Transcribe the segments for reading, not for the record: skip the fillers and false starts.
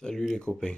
Salut les copains.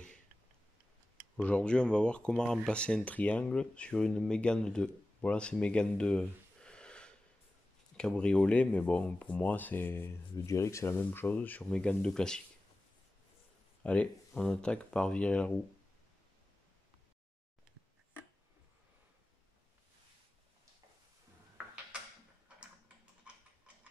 Aujourd'hui, on va voir comment remplacer un triangle sur une Mégane 2. Voilà, c'est Mégane 2 cabriolet, mais bon, pour moi, je dirais que c'est la même chose sur Mégane 2 classique. Allez, on attaque par virer la roue.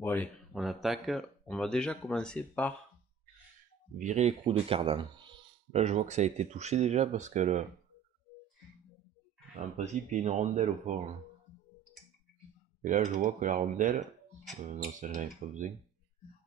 Bon allez, on attaque. On va déjà commencer par virer les trous de cardan. Là, je vois que ça a été touché déjà parce que en principe, il y a une rondelle au fond, hein. Et là, je vois que la rondelle, non, ça j'en avais pas besoin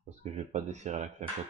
parce que je vais pas desserrer la claquette.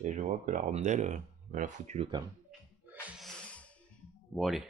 Et je vois que la rondelle, elle a foutu le camp. Bon allez.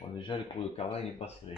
Bon, déjà le trou de cardan il n'est pas serré.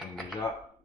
Donc déjà,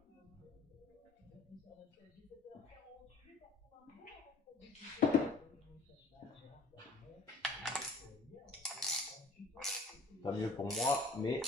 pas mieux pour moi, mais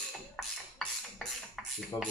c'est pas beau.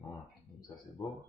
Voilà, donc ça c'est beau.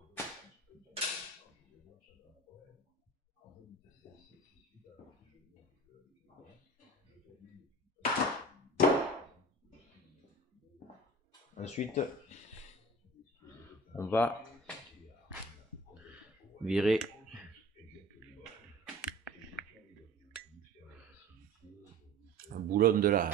Ensuite, on va virer un boulon de la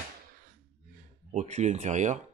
rotule inférieure.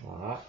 Voilà.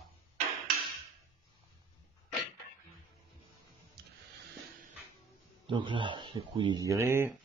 Donc là, le coup est viré.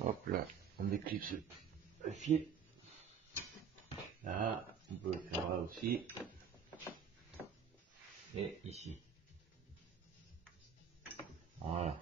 Hop là, on déclipse le fil. Là, on peut le faire là aussi. Et ici. Voilà.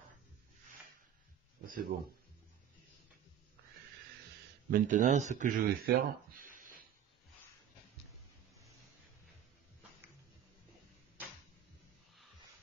Ça c'est bon. Maintenant, ce que je vais faire,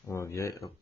on va virer, hop.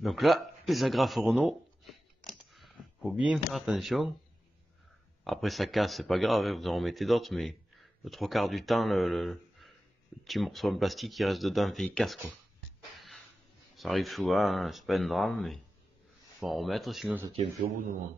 Donc là, les agrafes Renault, faut bien faire attention. Après ça casse, c'est pas grave, hein, vous en remettez d'autres, mais le trois quarts du temps, le petit morceau en plastique qui reste dedans, fait il casse quoi. Ça arrive souvent, hein, c'est pas un drame, mais faut en remettre, sinon ça tient plus au bout du monde.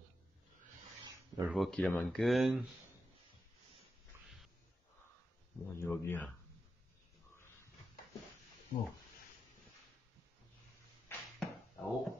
Là je vois qu'il en manque un. Bon, on y va bien là. Bon. Là-haut.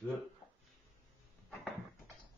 Deux.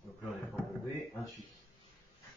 Donc là on est pas tombé. Ensuite,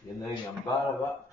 il y en a un en bas là-bas.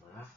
Voilà.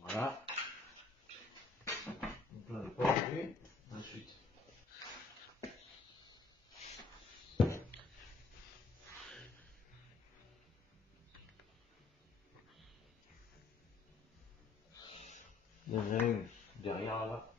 Voilà. Donc là on est pas tombé. Ensuite. Il y en a un derrière là-bas.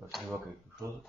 Là, je vois quelque chose.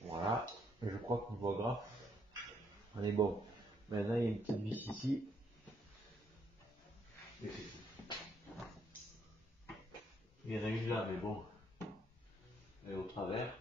Voilà. Et je crois qu'on voit grave. On est bon. Maintenant il y a une petite vis ici. Et c'est tout. Il y en a une là, mais bon. Elle est au travers.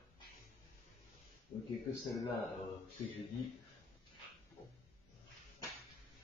Donc il n'y a que celle-là, ce que j'ai dit.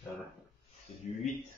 Voilà. C'est du 8.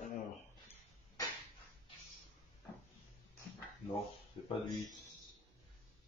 Alors, non, c'est pas du 8.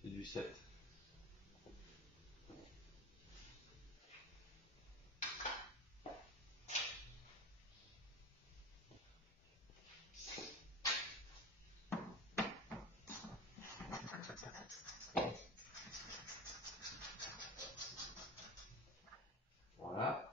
C'est du 7. Voilà.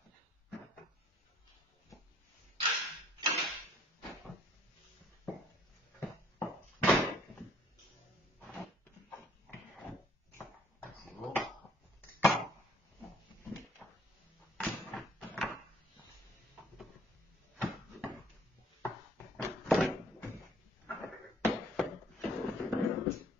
C'est bon.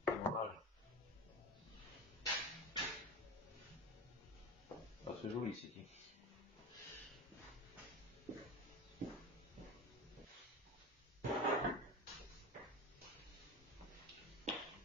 Voilà. Ah, c'est joli, c'est dit.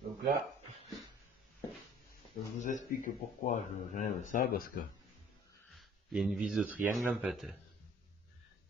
Donc là, je vous explique pourquoi j'enlève ça, parce que il y a une vis de triangle en fait.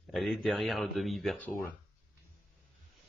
Elle est derrière le demi-berceau là.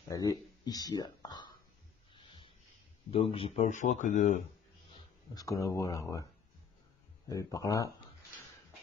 Elle est ici là. Donc j'ai pas le choix que de... Est-ce qu'on la voit là? Ouais. Elle est par là.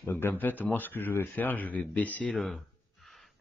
Donc en fait, moi ce que je vais faire, je vais baisser le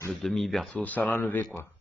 demi-berceau sans l'enlever quoi.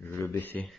Je vais le baisser.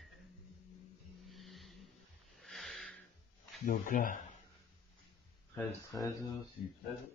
Donc là, 13, 13, c'est du 13.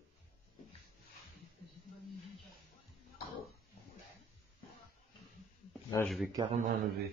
Là, je vais carrément enlever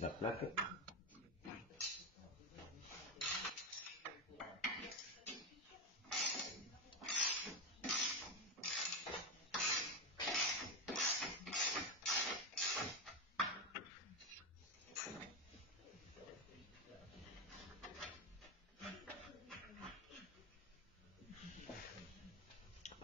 la plaque.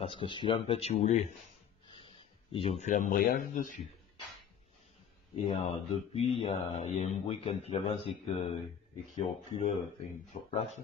Parce que celui-là, en fait, si vous voulez, ils ont fait l'embrayage dessus. Et depuis, il y a un bruit quand il avance et qu'il recule sur place,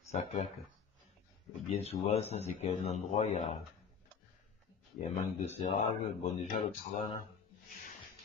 ça claque. Et bien souvent, ça c'est qu'à un endroit, il y a un manque de serrage. Bon, déjà, le là,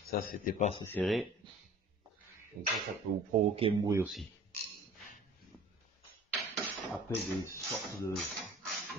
ça c'était pas assez serré. Et ça peut vous provoquer un bruit aussi. Après, des sortes de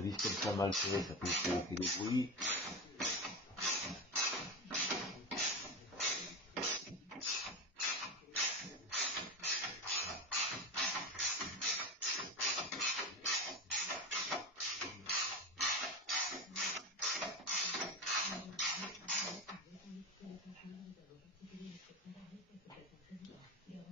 vis comme ça mal serrées, ça peut vous provoquer des bruits.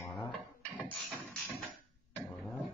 Voilà. Voilà.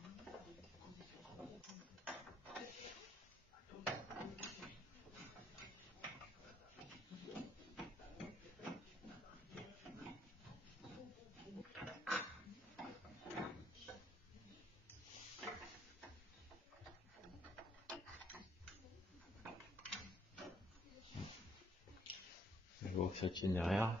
Je vois que ça tient derrière.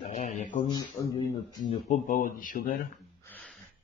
Derrière, il y a comme une pompe à eau additionnelle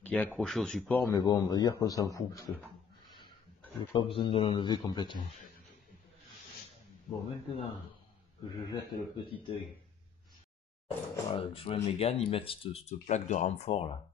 qui est accrochée au support, mais bon, on va dire qu'on s'en fout parce que il n'y a pas besoin de l'enlever complètement. Bon, maintenant que je jette le petit œil, voilà, donc sur les Mégane, ils mettent cette plaque de renfort là.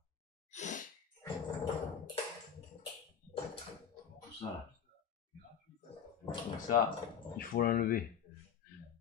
Tout ça là. Donc ça, il faut l'enlever.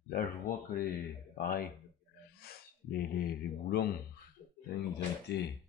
Là, je vois que pareil, les boulons, hein, ils ont été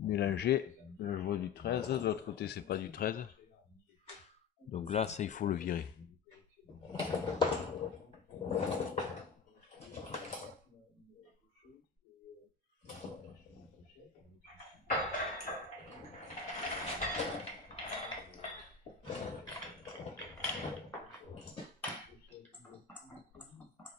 mélangés. Là, je vois du 13, de l'autre côté, c'est pas du 13. Donc là, ça, il faut le virer.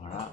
Voilà.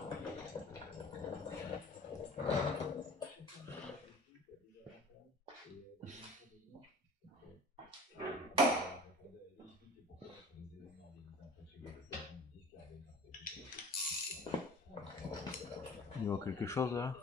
Il voit quelque chose là?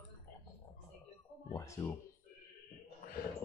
Ouais, c'est bon.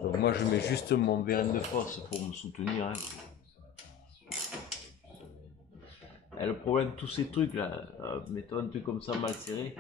Donc moi, je mets juste mon vérin de force pour me soutenir. Hein. Et le problème, tous ces trucs là, mettons un truc comme ça mal serré,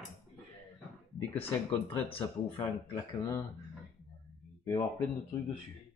dès que c'est un contre-traite, ça peut vous faire un claquement. Il peut y avoir plein de trucs dessus.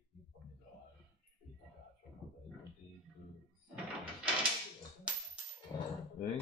Hein?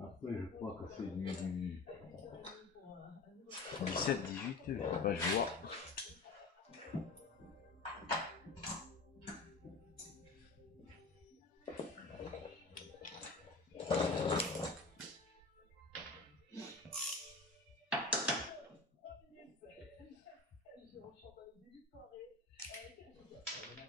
Après, je crois que c'est du 17, 18, je sais pas, je vois.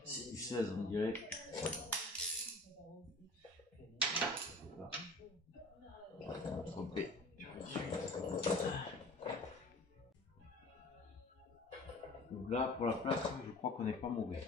C'est du 16, on dirait. Trompé. Donc là, pour la place, je crois qu'on n'est pas mauvais.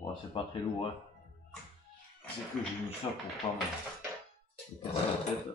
Bon, c'est pas très lourd, hein. C'est que j'ai mis ça pour pas me casser la tête.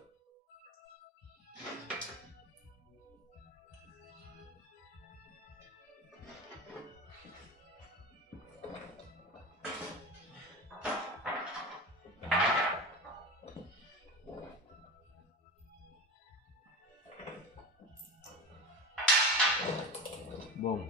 Bon,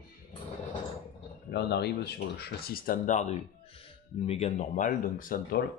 là on arrive sur le châssis standard d'une Mégane normale, donc sans tôle.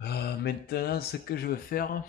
Maintenant, ce que je vais faire,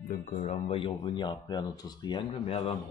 donc là on va y revenir après à notre triangle, mais avant,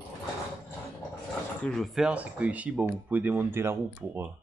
ce que je vais faire, c'est que ici, bon, vous pouvez démonter la roue pour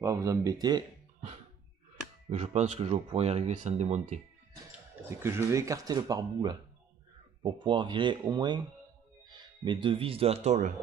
pas vous embêter, mais je pense que je vais pouvoir y arriver sans démonter. C'est que je vais écarter le pare-boue là, pour pouvoir virer au moins mes deux vis de la tôle.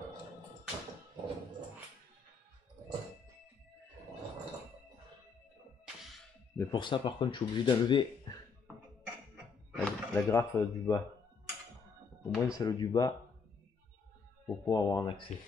Mais pour ça, par contre, je suis obligé d'enlever la graffe du bas. Au moins celle du bas, pour pouvoir avoir un accès.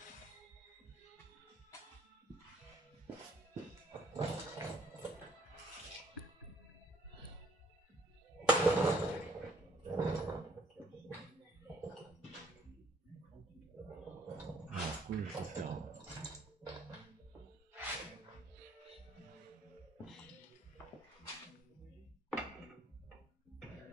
Alors, comment je peux faire ?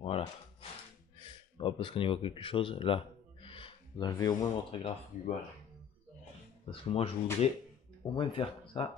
Voilà. Hop, parce qu'on y voit quelque chose. Là, vous enlevez au moins votre graffe du bas. Parce que moi, je voudrais au moins faire ça.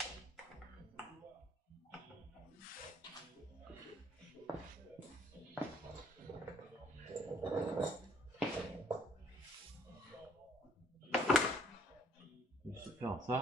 Juste faire ça.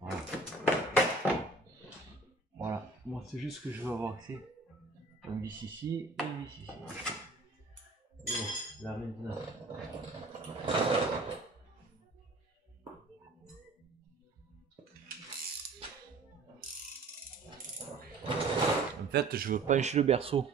Voilà. Voilà. Moi, c'est juste que je veux avoir accès. Un vis ici, un vis ici. Et bon, là maintenant. En fait, je veux pencher le berceau.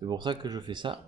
C'est pour ça que je fais ça.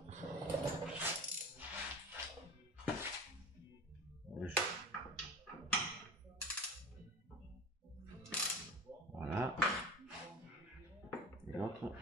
Voilà. Et l'autre.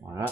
Voilà.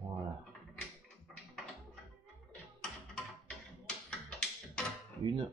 Voilà. Une.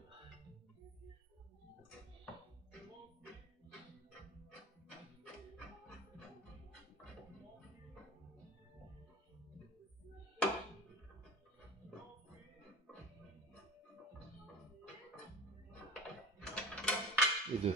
Et deux.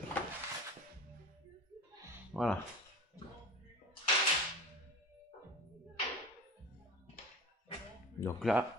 Voilà. Donc là,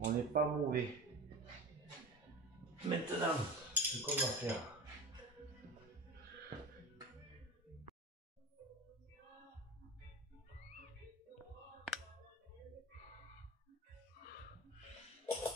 on n'est pas mauvais. Maintenant, ce qu'on va faire.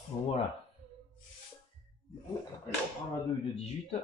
Bon, voilà. Du coup, on reprend la douille de 18.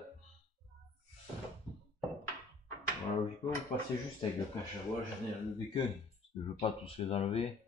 Voilà, logiquement, vous passez juste avec le cache à voile. J'en ai enlevé qu'un, parce que je veux pas tous les enlever.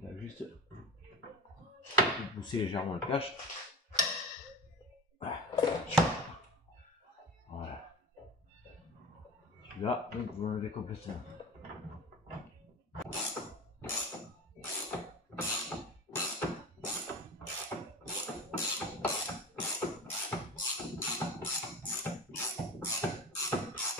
Là, juste, vous poussez légèrement le cache. Voilà. Celui-là, vous l'enlevez complètement.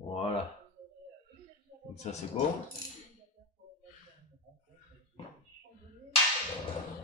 Voilà. Donc ça c'est bon.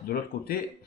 De l'autre côté,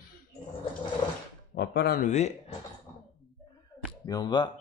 on va pas l'enlever, mais on va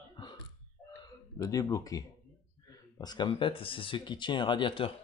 le débloquer. Parce qu'en fait, c'est ce qui tient un radiateur.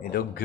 Et donc,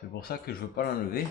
c'est pour ça que je veux pas l'enlever.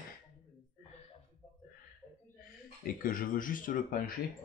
Et que je veux juste le pencher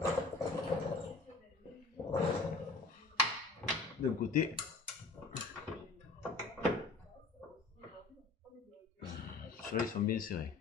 d'un côté. Ceux-là, ils sont bien serrés.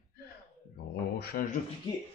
On change de cliquet.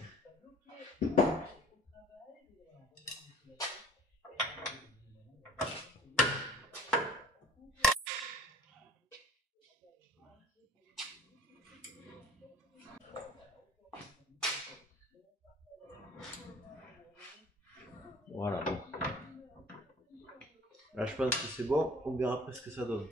Là, je pense que c'est bon, on verra après ce que ça donne.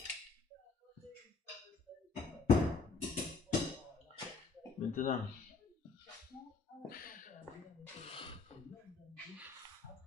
Maintenant,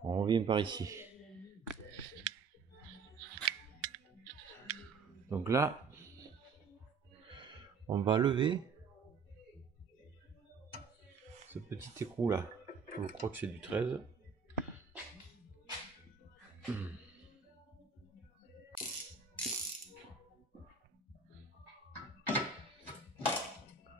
on revient par ici. Donc là, on va lever ce petit écrou là. Je crois que c'est du 13.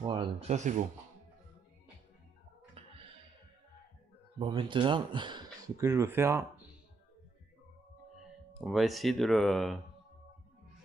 Voilà, donc ça c'est bon. Bon, maintenant, ce que je veux faire, on va essayer de le...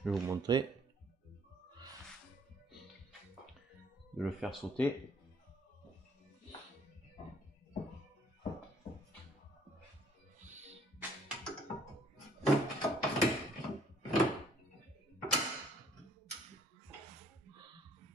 Je vais vous montrer. De le faire sauter.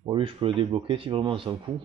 Bon, lui, je peux le débloquer si vraiment on s'en fout.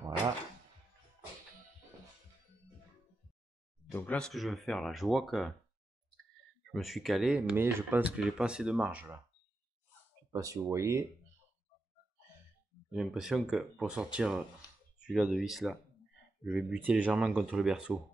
Voilà. Donc là, ce que je vais faire, là, je vois que je me suis calé, mais je pense que j'ai pas assez de marge là. Je sais pas si vous voyez. J'ai l'impression que pour sortir celui-là de vis là, je vais buter légèrement contre le berceau.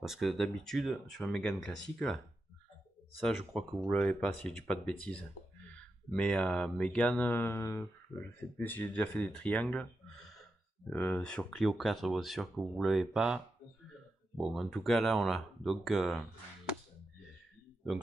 Parce que d'habitude, sur un Mégane classique là, ça je crois que vous l'avez pas si je dis pas de bêtises. Mais Mégane, je sais plus si j'ai déjà fait des triangles. Sur Clio 4, bon, c'est sûr que vous l'avez pas. Bon, en tout cas là on l'a. Donc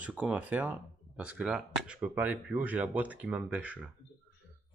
ce qu'on va faire, parce que là je peux pas aller plus haut, j'ai la boîte qui m'empêche là.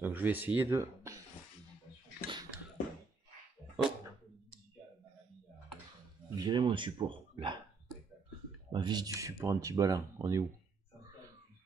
Donc je vais essayer de... Hop, virer mon support là. Ma vis du support anti-ballant, on est où?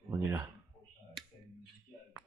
On est là.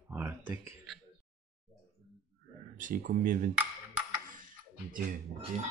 Voilà, tac. C'est combien? 21, 21.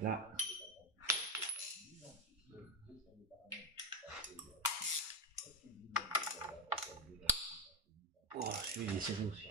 Là. Oh, celui-là il est serré aussi.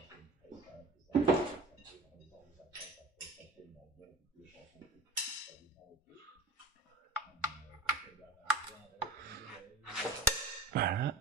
Voilà.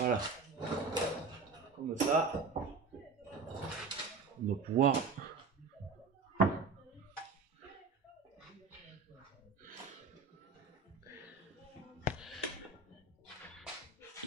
Voilà. Comme ça, on va pouvoir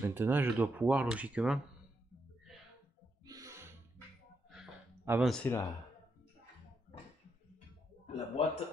Maintenant, je dois pouvoir logiquement avancer la boîte.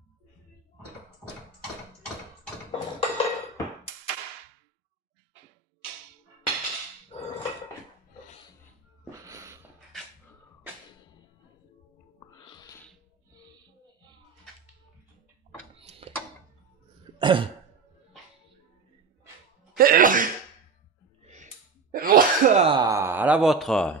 À la vôtre.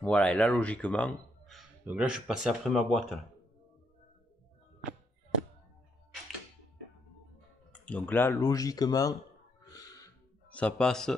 Voilà, et là logiquement, donc là je suis passé après ma boîte là. Donc là logiquement ça passe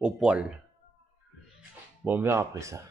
au poil. Bon, on verra après ça.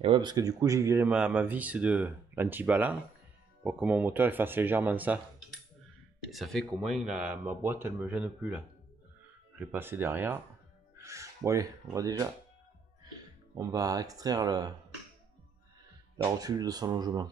Et ouais, parce que du coup j'ai viré ma vis de l'antiballant pour que mon moteur il fasse légèrement ça. Et ça fait qu'au moins ma boîte elle me gêne plus là. Je vais passer derrière. Bon allez, on va extraire la rotule de son logement.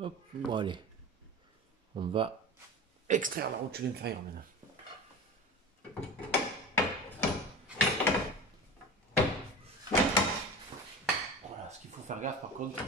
Hop, bon allez. On va extraire la rotule inférieure maintenant. Voilà, ce qu'il faut faire gaffe par contre.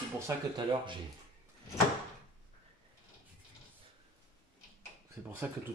C'est pour ça que tout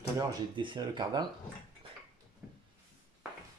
à l'heure j'ai desserré le cardan.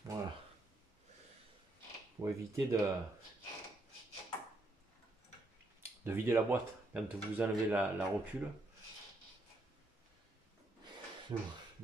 Voilà. Pour éviter de vider la boîte quand vous enlevez la rotule.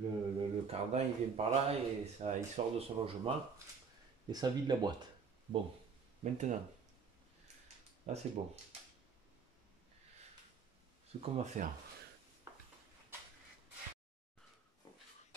Le cardan il vient par là et ça, il sort de son logement et ça vide la boîte. Bon, maintenant, là c'est bon. Ce qu'on va faire.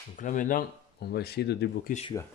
Donc là maintenant, on va essayer de débloquer celui-là.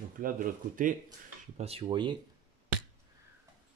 Donc là de l'autre côté, je sais pas si vous voyez,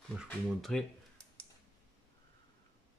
moi je peux vous montrer.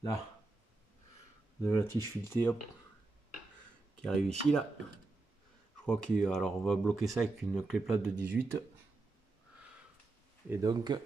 Là, de la tige filetée, hop, qui arrive ici là. Je crois alors on va bloquer ça avec une clé plate de 18. Et donc de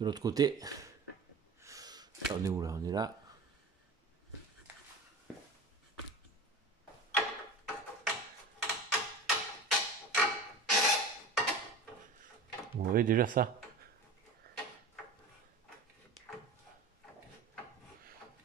l'autre côté, on est où là? On est là. Vous voyez déjà ça.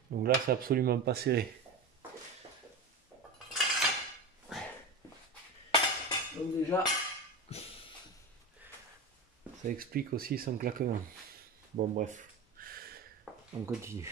Donc là c'est absolument pas serré. Donc déjà ça explique aussi son claquement. Bon bref, on continue.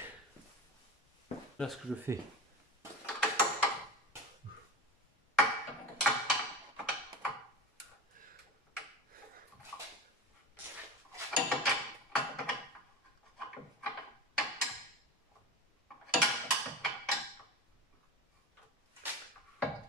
Là ce que je fais,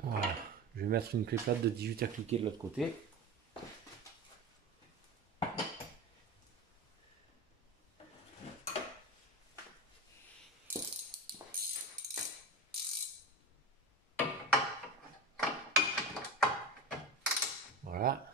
voilà, je vais mettre une clé plate de 18 à cliquer de l'autre côté. Voilà.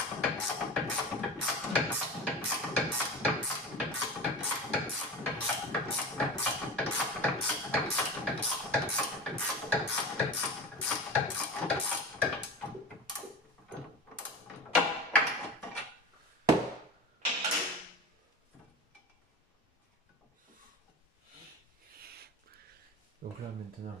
Donc là maintenant,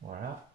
voilà.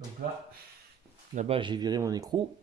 Donc là-bas j'ai viré mon écrou.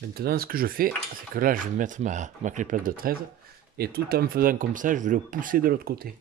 Maintenant ce que je fais, c'est que là je vais mettre ma clé plate de 13 et tout en faisant comme ça, je vais le pousser de l'autre côté.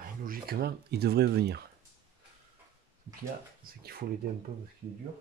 Et logiquement, il devrait venir. Ce qu'il y a, c'est qu'il faut l'aider un peu parce qu'il est dur.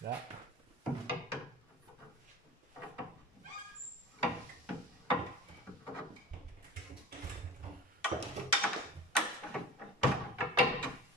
Là.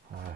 Voilà.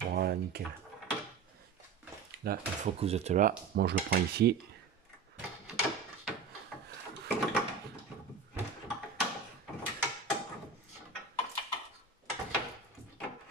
Voilà, nickel. Là, une fois que vous êtes là, moi je le prends ici.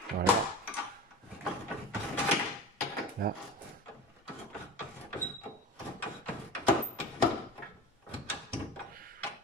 Voilà. Là.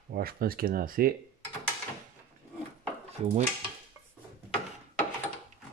Voilà, je pense qu'il y en a assez. C'est au moins.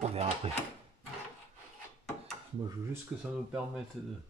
On verra après. Moi je veux juste que ça me permette de.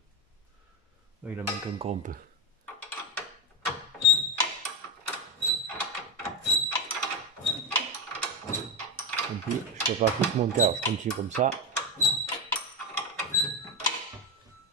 Il en manque encore un peu. Et puis je peux pas tout monter, alors je continue comme ça.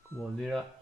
Comme on est là.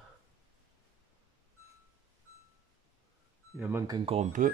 Il en manque encore un peu.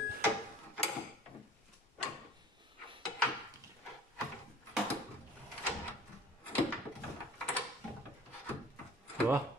Tu vois ?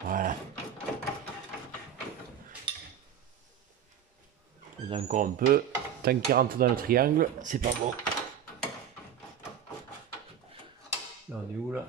Voilà. Il y en a encore un peu. Tant qu'il rentre dans le triangle, c'est pas bon. Là on est où là ?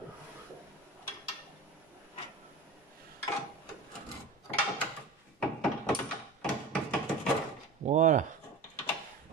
Voilà.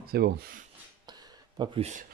C'est bon. Pas plus.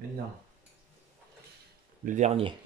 Maintenant, le dernier.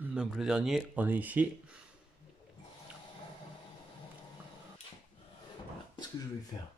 Donc le dernier, on est ici. Ce que je vais faire.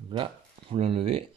Donc là, vous l'enlevez.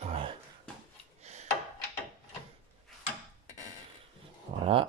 Voilà. Voilà.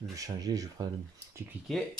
Je vais changer, je vais prendre le petit cliquet.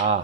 Ah.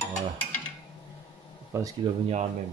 Voilà. Je pense qu'il doit venir à même.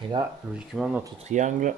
Et là, logiquement, notre triangle.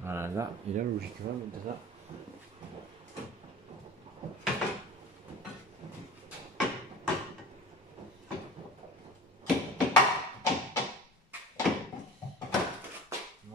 Voilà, là, et là, logiquement, maintenant.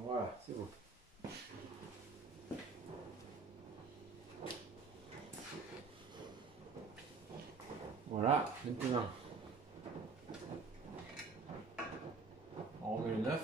Voilà, c'est bon. Voilà, maintenant, on remet le neuf.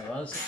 Avance.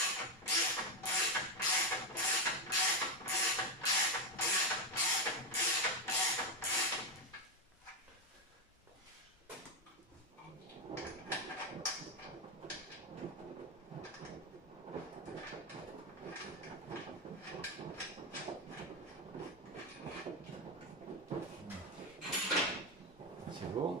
C'est bon.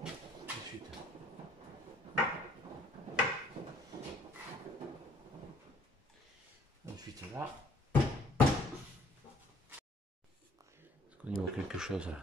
Ensuite. Ensuite là. Est-ce qu'on y voit quelque chose là?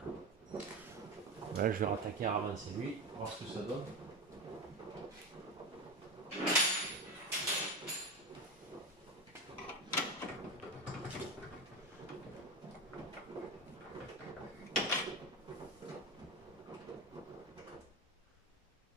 Voilà, je vais rattaquer à avancer lui, voir ce que ça donne.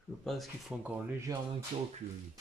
Je pense qu'il faut encore légèrement qu'il recule lui.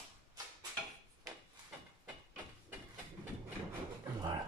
Voilà.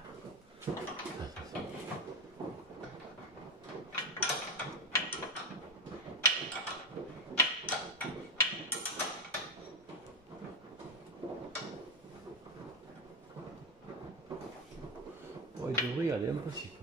Oh, il devrait y aller impossible.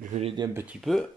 Je vais l'aider un petit peu.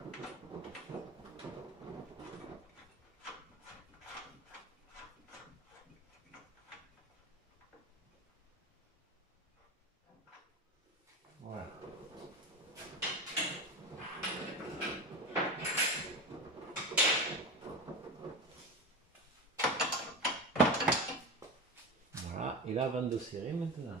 Et là, avant de serrer maintenant,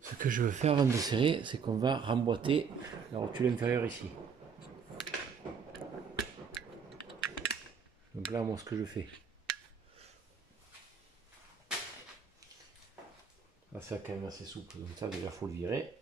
ce que je veux faire avant de serrer, c'est qu'on va remboîter la rotule inférieure ici. Donc là, moi, ce que je fais, là, c'est quand même assez souple, donc ça, déjà, il faut le virer.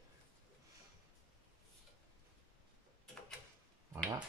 Voilà.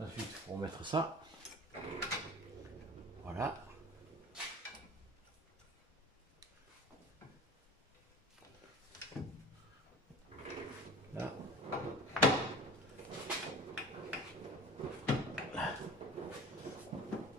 Ensuite, il faut remettre ça. Voilà. Là.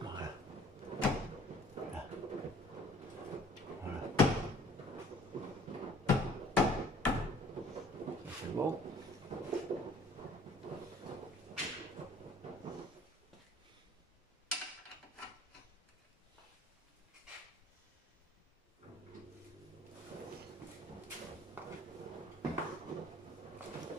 Voilà. Là. Voilà. Ça, c'est bon.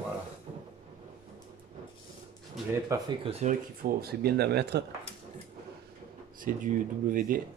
Voilà. Je n'avais pas fait que c'est vrai qu'il faut, c'est bien d'en mettre. C'est du WD.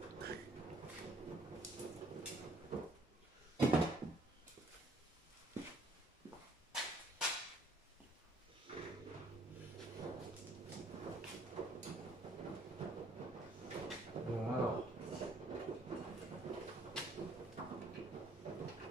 Alors,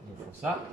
on fait ça.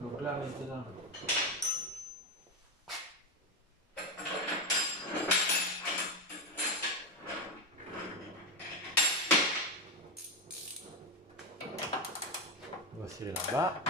Donc là maintenant, on va serrer là-bas.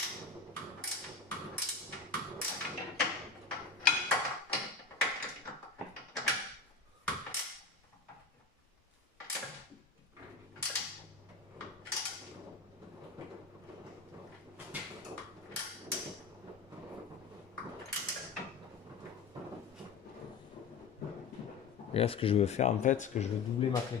Et là, ce que je veux faire en fait, c'est que je veux doubler ma clé.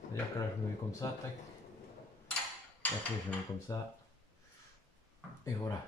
C'est-à-dire que là, je me mets comme ça, tac. Après, je mets comme ça. Et voilà.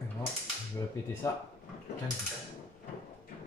Et voilà, je vais répéter ça. Je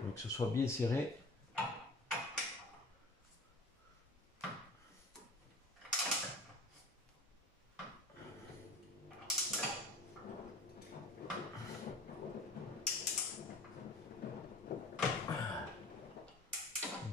veux que ce soit bien serré.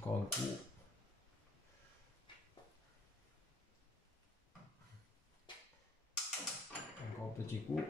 Encore un coup. Encore un petit coup.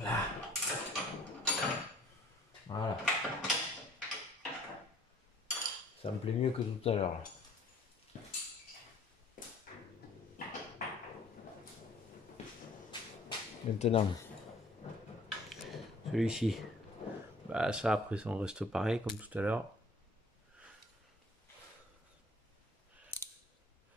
Là. Voilà. Ça me plaît mieux que tout à l'heure. Maintenant, celui-ci, bah ça après ça on reste pareil comme tout à l'heure.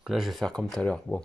Donc là je vais faire comme tout à l'heure. Bon,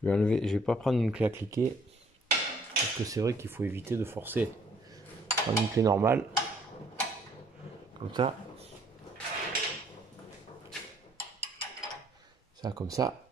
je vais enlever, je vais pas prendre une clé à cliquer parce que c'est vrai qu'il faut éviter de forcer. Prendre une clé normale comme ça. Ça comme ça.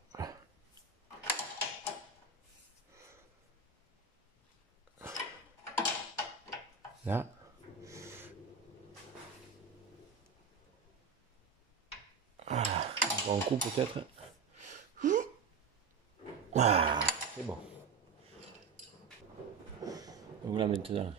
Là. Voilà. Encore un coup peut-être. Voilà, c'est bon. Donc là maintenant,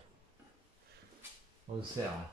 on serre.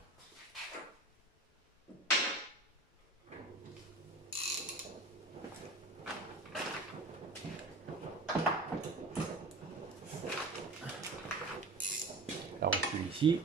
La rotule ici.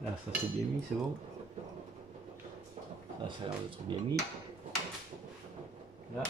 Là ça c'est bien mis, c'est bon. Là ça a l'air d'être bien mis. Là.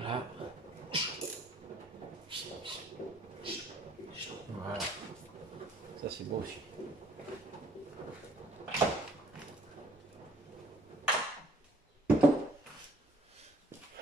Là. Voilà. Ça c'est bon aussi.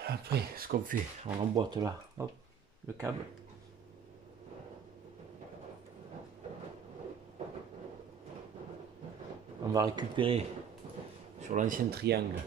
Après, ce qu'on fait, on emboîte là, hop, le câble. On va récupérer sur l'ancien triangle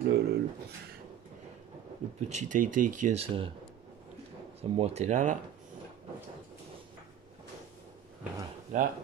le petit taïté qui vient s'emboîter là. Voilà, là.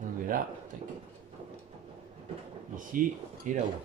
On le met là, tac. Ici et là-haut.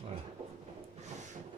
Voilà.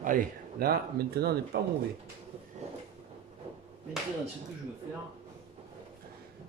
Allez, là, maintenant on n'est pas mauvais. Maintenant, ce que je veux faire,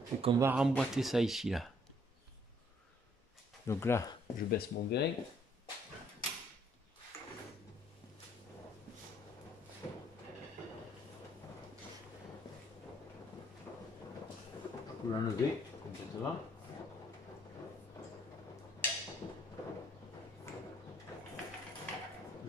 c'est qu'on va remboîter ça ici, là. Donc là, je baisse mon vérin. Je peux l'enlever complètement.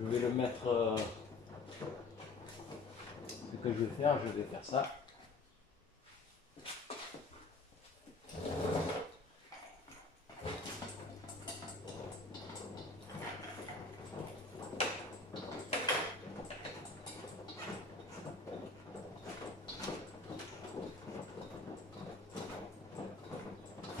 Je vais le mettre. Ce que je vais faire ça.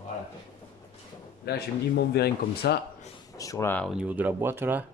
Voilà. Là, j'ai mis mon vérin comme ça, au niveau de la boîte là,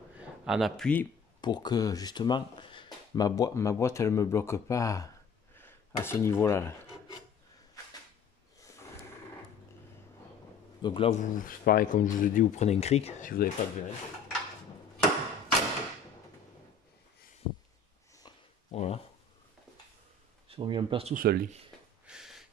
en appui, pour que justement ma boîte elle me bloque pas à ce niveau là. Donc là, vous, pareil, comme je vous ai dit, vous prenez un cric si vous n'avez pas de vérin. Voilà. Ils sont mis en place tout seul.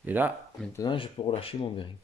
Et là, maintenant, je peux relâcher mon vérin.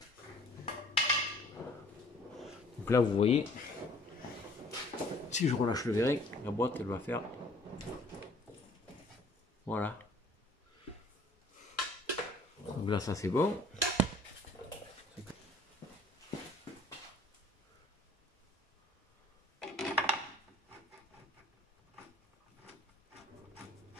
Donc là, vous voyez, si je relâche le vérin, la boîte, elle va faire. Voilà. Donc là, ça c'est bon.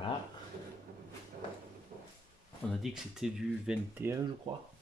Voilà. On a dit que c'était du 21, je crois.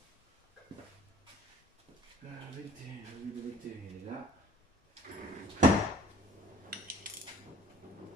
Le 21 est là.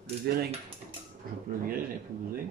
Le vérin, je peux le virer, j'avais plus besoin.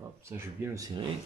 Hop, ça je vais bien le serrer.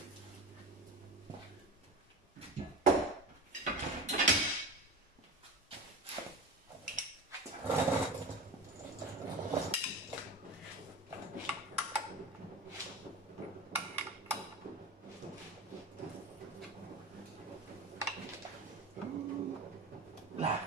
Là,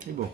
c'est bon.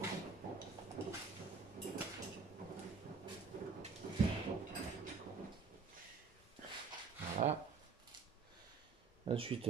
Voilà. Ensuite,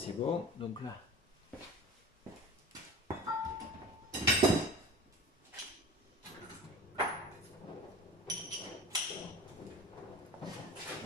c'est bon. Donc là,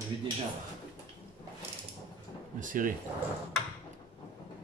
je vais déjà insérer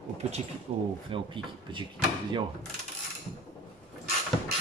au petit clic, enfin au clic, petit clic, je veux dire,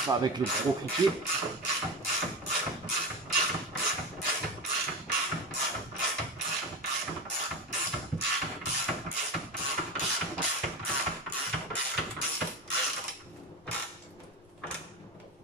pas avec le gros cliquet.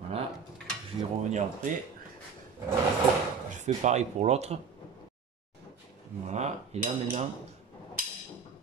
Voilà, je vais y revenir après. Je fais pareil pour l'autre. Voilà, et là maintenant,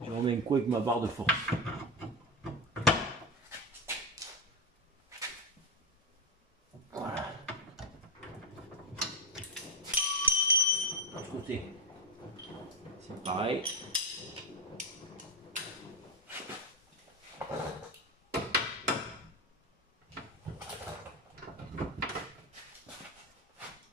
je remets un coup avec ma barre de force. Voilà. L'autre côté, c'est pareil.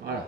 Voilà.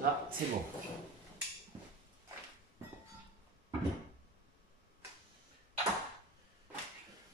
Ça, c'est bon.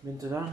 Maintenant,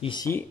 ici,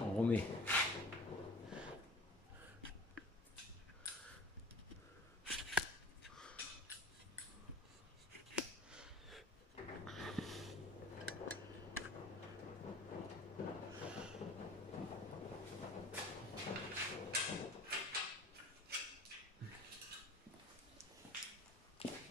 on remet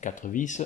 quatre vis.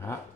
Voilà.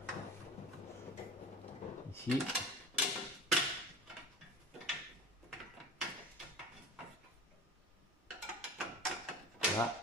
Ici. Voilà.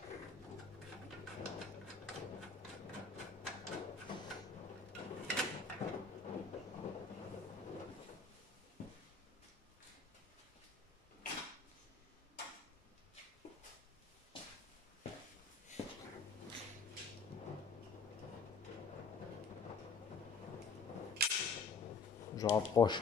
Je rapproche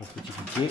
mon petit piquet.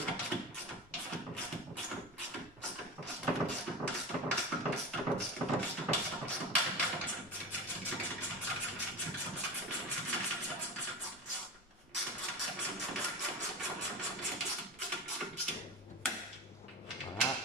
Voilà.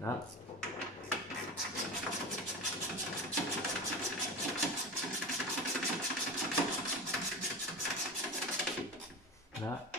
Là. Là.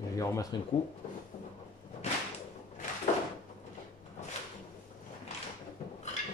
Je vais remettre un coup.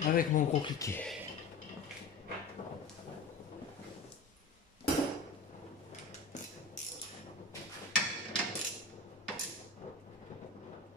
Avec mon gros cliquet.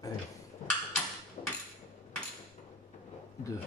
Un, deux,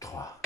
trois,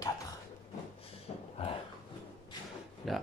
quatre. Voilà. Là,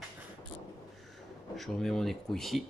je remets mon écrou ici.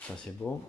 Ça c'est bon.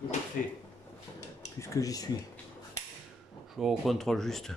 Ce que je fais, puisque j'y suis, je recontrôle juste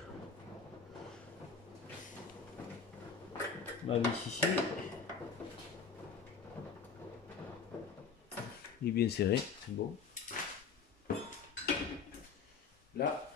ma vis ici. Il est bien serré, c'est bon. Là,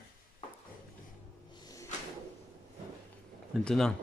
maintenant,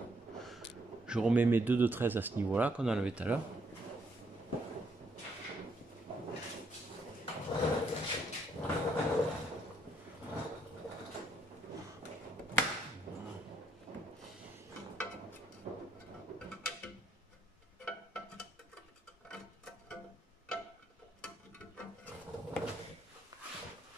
je remets mes 2 de 13 à ce niveau-là qu'on a enlevé tout à l'heure.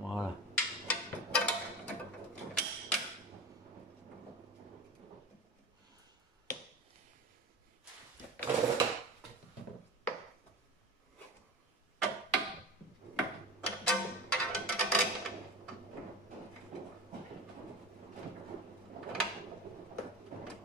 Voilà.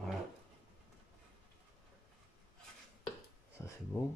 Voilà. Ça c'est bon.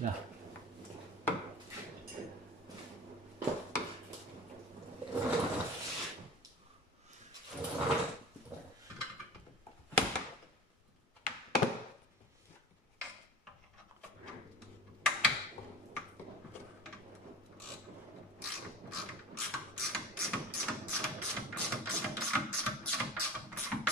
Là.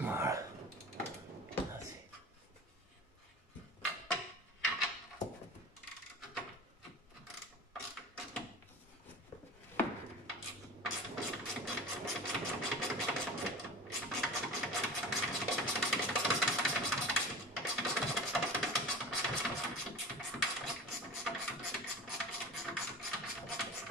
Voilà.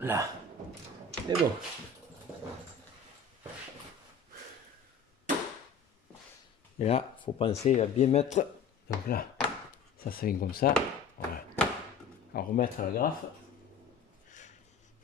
Là, c'est bon. Et là, il faut penser à bien mettre. Donc là, ça vient comme ça. Voilà. À remettre la graffe.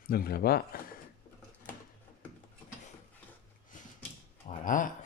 Donc là-bas. Voilà.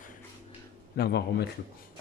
Là, on va remettre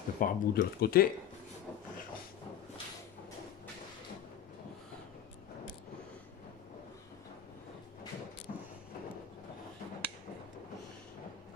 le pare-bout de l'autre côté.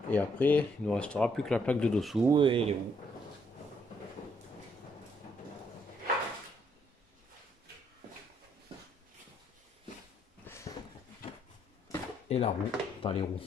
Et après, il ne nous restera plus que la plaque de dessous et les roues. Et la roue, pas les roues.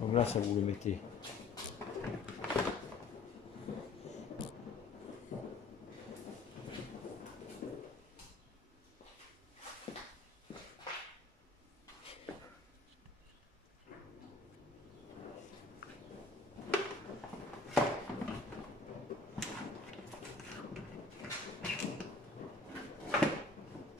Donc là, ça vous le mettez.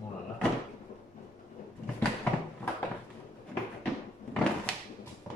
Voilà.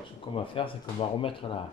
Ce qu'on va faire, c'est qu'on va remettre là.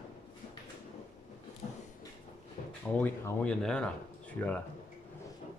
En haut, il y en a un là, celui-là là.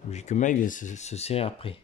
Logiquement, il vient se serrer après.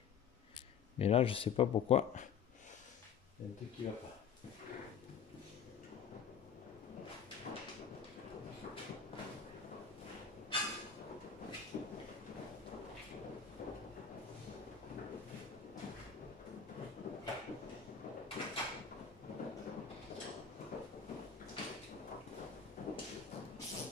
Mais là, je sais pas pourquoi. Il y a un truc qui va pas.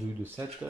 douille de 7.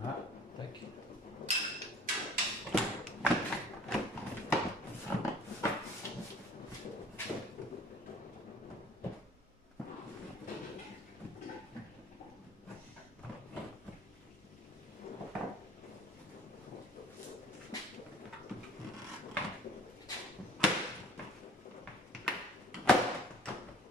Voilà, tac.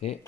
Et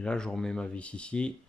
là, je remets ma vis ici.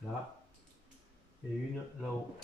Là. Et une là-haut.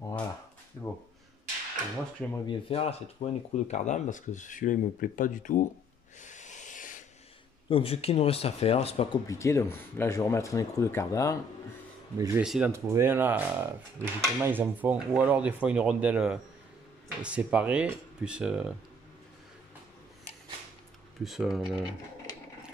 Voilà, c'est bon. Et moi, ce que j'aimerais bien faire, c'est trouver un écrou de cardan parce que celui-là, il me plaît pas du tout. Donc, ce qu'il nous reste à faire, c'est pas compliqué. Donc, là, je vais remettre un écrou de cardan, mais je vais essayer d'en trouver un là. Logiquement, ils en font, ou alors des fois une rondelle séparée, plus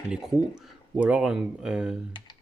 l'écrou, ou alors un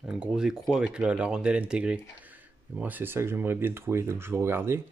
gros écrou avec la rondelle intégrée. Et moi, c'est ça que j'aimerais bien trouver. Donc, je vais regarder.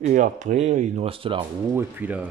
Et après, il nous reste la roue et puis la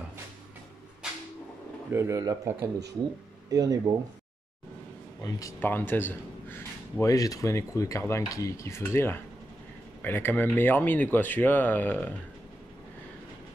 plaque en dessous. Et on est bon. Une petite parenthèse. Vous voyez, j'ai trouvé un écrou de cardan qui faisait là. Il a quand même meilleure mine quoi. Celui-là,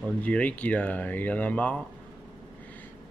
on dirait qu'il en a marre.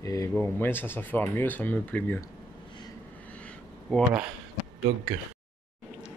Et bon, au moins ça fera mieux, ça me plaît mieux. Voilà. Donc,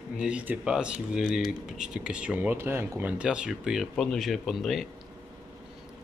n'hésitez pas si vous avez des petites questions ou autres, en commentaire. Si je peux y répondre, j'y répondrai.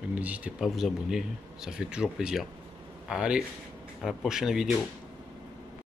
N'hésitez pas à vous abonner, ça fait toujours plaisir. Allez, à la prochaine vidéo.